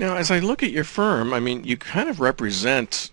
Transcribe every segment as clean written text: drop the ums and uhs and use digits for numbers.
Now, as I look at your firm, I mean, you kind of represent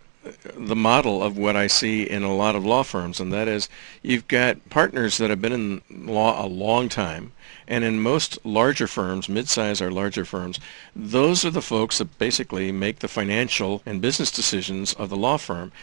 the model of what I see in a lot of law firms, and that is you've got partners that have been in law a long time, and in most larger firms, mid-size or larger firms, those are the folks that basically make the financial and business decisions of the law firm.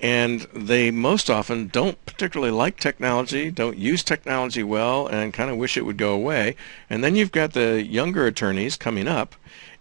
And they most often don't particularly like technology, don't use technology well, and kind of wish it would go away. And then you've got the younger attorneys coming up,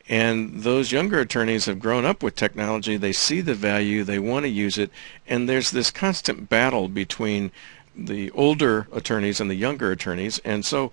and those younger attorneys have grown up with technology. They see the value, they want to use it, and there's this constant battle between the older attorneys and the younger attorneys. And so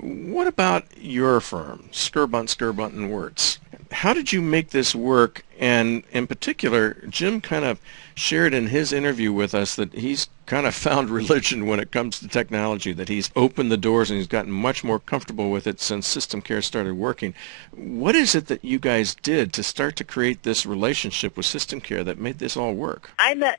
what about your firm, Skirbunt and Wirtz? How did you make this work? And in particular, Jim kind of shared in his interview with us that he's kind of found religion when it comes to technology, that he's opened the doors and he's gotten much more comfortable with it since System Care started working. What is it that you guys did to start to create this relationship with System Care that made this all work? I met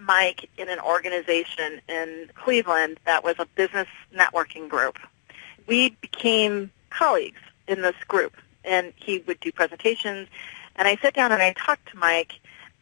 Mike in an organization in Cleveland that was a business networking group. We became colleagues in this group, and he would do presentations, and I sat down and I talked to Mike.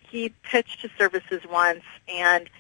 He pitched his services once, and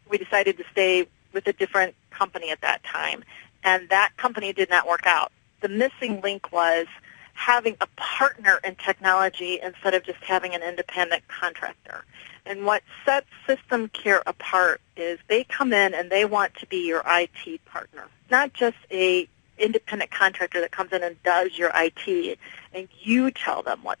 we decided to stay with a different company at that time, and that company did not work out. The missing link was having a partner in technology instead of just having an independent contractor. And what sets System Care apart is they come in and they want to be your IT partner, not just a independent contractor that comes in and does your IT and you tell them what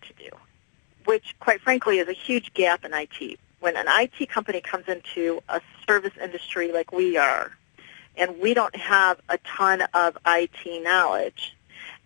to do, which quite frankly is a huge gap in IT. When an IT company comes into a service industry like we are, and we don't have a ton of IT knowledge,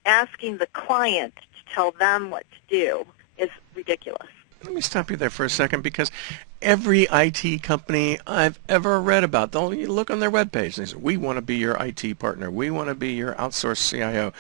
asking the client to tell them what to do is ridiculous. Let me stop you there for a second, because every IT company I've ever read about, they'll look on their webpage and they say, we want to be your IT partner. We want to be your outsourced CIO.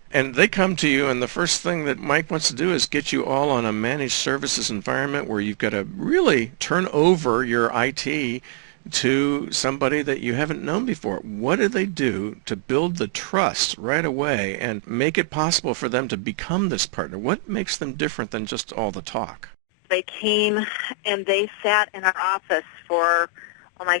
And they come to you, and the first thing that Mike wants to do is get you all on a managed services environment where you've got to really turn over your IT to somebody that you haven't known before. What do they do to build the trust right away and make it possible for them to become this partner? What makes them different than just all the talk? They came and they sat in our office for, oh my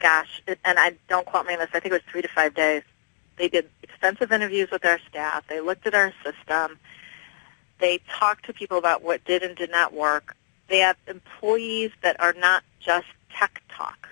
gosh, and I don't quote me on this, I think it was 3 to 5 days. They did extensive interviews with our staff. They looked at our system. They talked to people about what did and did not work. They have employees that are not just tech talk.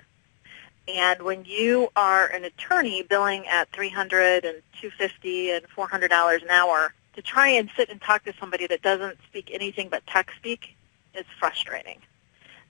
And when you are an attorney billing at $300 and $250 and $400 an hour, to try and sit and talk to somebody that doesn't speak anything but tech speak is frustrating.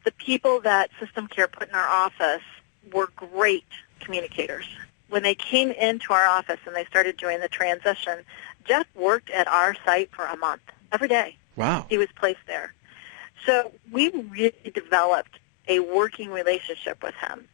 The people that System Care put in our office were great communicators. When they came into our office and they started doing the transition, Jeff worked at our site for a month, every day. Wow. He was placed there. So we really developed a working relationship with him.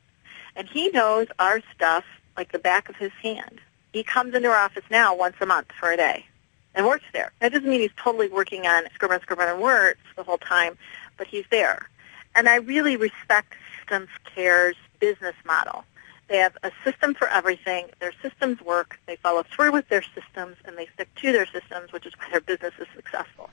And he knows our stuff like the back of his hand. He comes into our office now once a month for a day and works there. That doesn't mean he's totally working on Skirbunt and Wirtz the whole time, but he's there. And I really respect System Care's business model. They have a system for everything. Their systems work. They follow through with their systems, and they stick to their systems, which is why their business is successful.